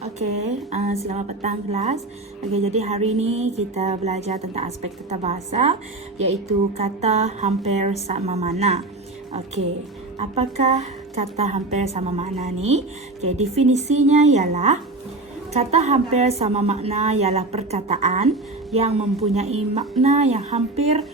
Okey, selamat petang kelas. Okey, jadi hari ini kita belajar tentang aspek tata bahasa iaitu kata hampir sama makna. Okey, apakah kata hampir sama makna ni? Okey, definisinya ialah kata hampir sama makna ialah perkataan yang mempunyai makna yang hampir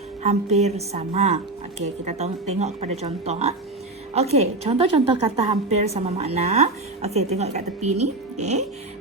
sama. Okey, kita tengok kepada contoh. Okey, contoh-contoh kata hampir sama makna. Okey, tengok kat tepi ni.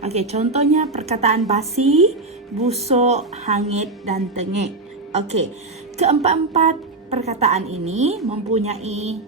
Okey, contohnya perkataan basi, busuk, hangit dan tengik. Okey, keempat-empat perkataan ini mempunyai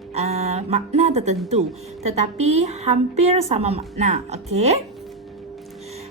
makna tertentu tetapi hampir sama makna.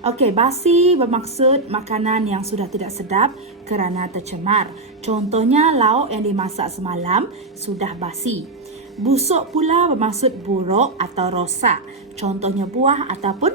Okey, basi bermaksud makanan yang sudah tidak sedap kerana tercemar. Contohnya lauk yang dimasak semalam sudah basi. Busuk pula bermaksud buruk atau rosak. Contohnya buah ataupun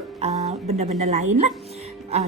benda-benda lain lah.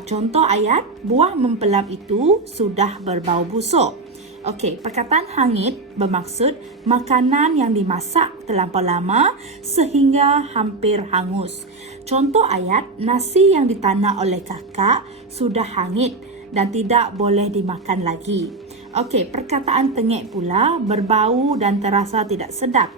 Contoh ayat, buah mempelap itu sudah berbau busuk. Okey, perkataan hangit bermaksud makanan yang dimasak terlampau lama sehingga hampir hangus. Contoh ayat, nasi yang ditanak oleh kakak sudah hangit dan tidak boleh dimakan lagi. Okey, perkataan tengik pula berbau dan terasa tidak sedap.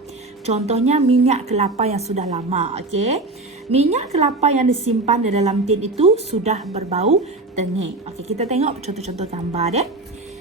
Contohnya minyak kelapa yang sudah lama. Okey, minyak kelapa yang disimpan di dalam tin itu sudah berbau tengik. Okey, kita tengok contoh-contoh gambar dia.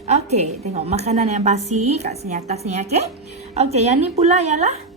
Okey, tengok makanan yang basi kat sini atas ni. Okey, yang ni pula ialah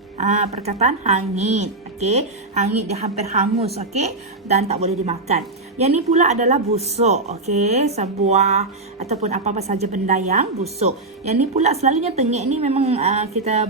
perkataan hangit. Okey, hangit dia hampir hangus. Okey, dan tak boleh dimakan. Yang ni pula adalah busuk. Okey, sebuah ataupun apa-apa saja benda yang busuk. Yang ni pula selalunya tengik ni memang kita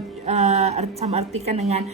sama artikan dengan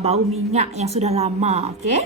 bau minyak yang sudah lama. Okey,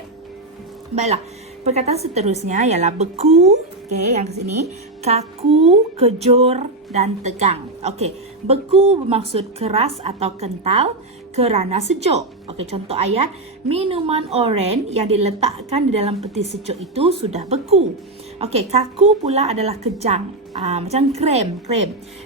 baiklah. Perkataan seterusnya ialah beku. Okey, yang ke sini kaku, kejur dan tegang. Okey, beku bermaksud keras atau kental kerana sejuk. Okey, contoh ayat, minuman oren yang diletakkan di dalam peti sejuk itu sudah beku. Okey, kaku pula adalah kejang. Macam krem.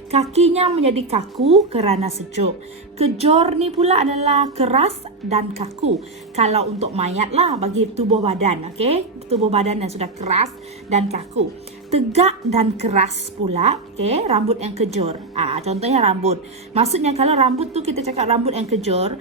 Kakinya menjadi kaku kerana sejuk. Kejor ni pula adalah keras dan kaku. Kalau untuk mayat lah, bagi tubuh badan. Okey, tubuh badan yang sudah keras dan kaku. Tegak dan keras pula, okey, rambut yang kejor. Contohnya rambut. Maksudnya kalau rambut tu kita cakap rambut yang kejor,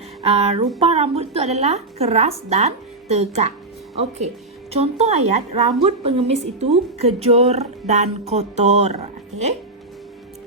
rupa rambut tu adalah keras dan tegak. Okey. Contoh ayat, rambut pengemis itu kejor dan kotor. Okey.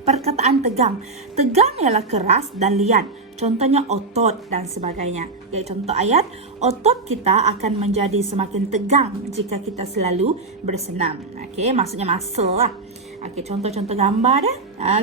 Perkataan tegang. Tegang ialah keras dan liat. Contohnya otot dan sebagainya. Okay, contoh ayat, otot kita akan menjadi semakin tegang jika kita selalu bersenam. Okey, maksudnya muscle lah. Okey, contoh-contoh gambar dah.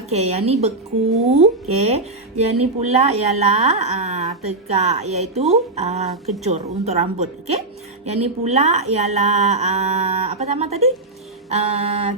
Okey, yang ni beku. Okey, yang ni pula ialah tegak, iaitu kejor untuk rambut. Okey, yang ni pula ialah apa nama tadi?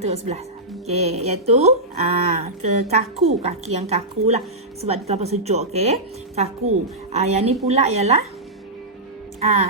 Tengok sebelah. Okey, iaitu kaku, kaki yang kaku lah sebab terlalu sejuk. Okey, kaku. Yang ni pula ialah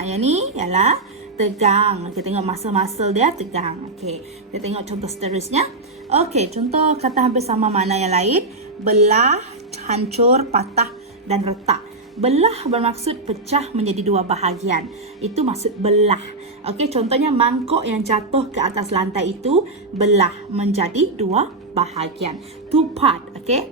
yang ni ialah tegang. Kita tengok muscle-muscle dia tegang. Okey, kita tengok contoh seterusnya. Okey, contoh kata hampir sama makna yang lain, belah, hancur, patah dan retak. Belah bermaksud pecah menjadi dua bahagian. Itu maksud belah. Okey, contohnya mangkuk yang jatuh ke atas lantai itu belah menjadi dua bahagian. To part. Okey.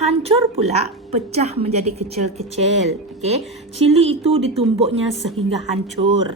Hancur pula pecah menjadi kecil-kecil. Okey. Cili itu ditumbuknya sehingga hancur.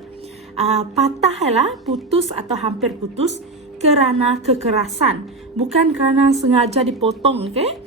Patah ialah putus atau hampir putus kerana kekerasan, bukan kerana sengaja dipotong. Okey.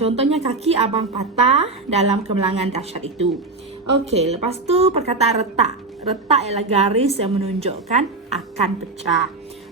Contohnya kaki abang patah dalam kemalangan dahsyat itu. Okey, lepas tu perkataan retak. Retak ialah garis yang menunjukkan akan pecah.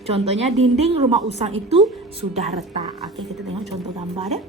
Contohnya dinding rumah usang itu sudah retak. Okey, kita tengok contoh gambar dia.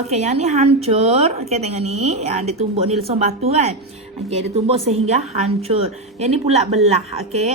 Okey, yang ni hancur. Okey, tengok ni, yang ditumbuk ni lesung batu kan. Okey, ditumbuk sehingga hancur. Yang ni pula belah. Okey,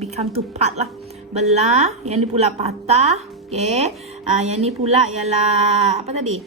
become to part lah. Belah, yang ni pula patah. Okey, yang ni pula ialah apa tadi?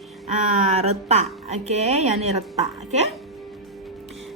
Retak. Okey, yang ni retak. Okey.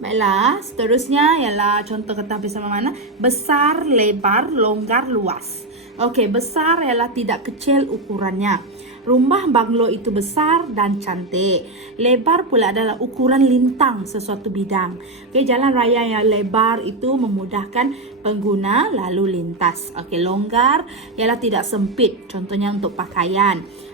Baiklah, seterusnya ialah contoh kata hampir sama makna, besar, lebar, longgar, luas. Okey, besar ialah tidak kecil ukurannya. Rumah banglo itu besar dan cantik. Lebar pula adalah ukuran lintang sesuatu bidang. Okey, jalan raya yang lebar itu memudahkan pengguna lalu lintas. Okey, longgar ialah tidak sempit. Contohnya untuk pakaian.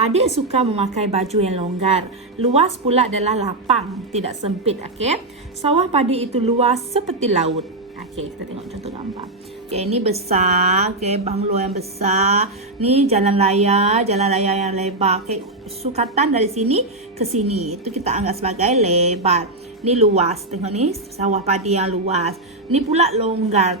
Adik suka memakai baju yang longgar. Luas pula adalah lapang, tidak sempit. Okey. Sawah padi itu luas seperti laut. Okey, kita tengok contoh gambar. Okey, ini besar, okey, banglo yang besar. Ni jalan raya yang lebar. Okey, sukatan dari sini ke sini itu kita anggap sebagai lebar. Ni luas, tengok ni sawah padi yang luas. Ni pula longgar,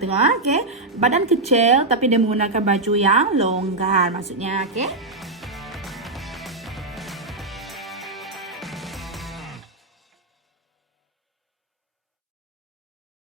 tengok okey. Badan kecil tapi dia menggunakan baju yang longgar maksudnya, okey.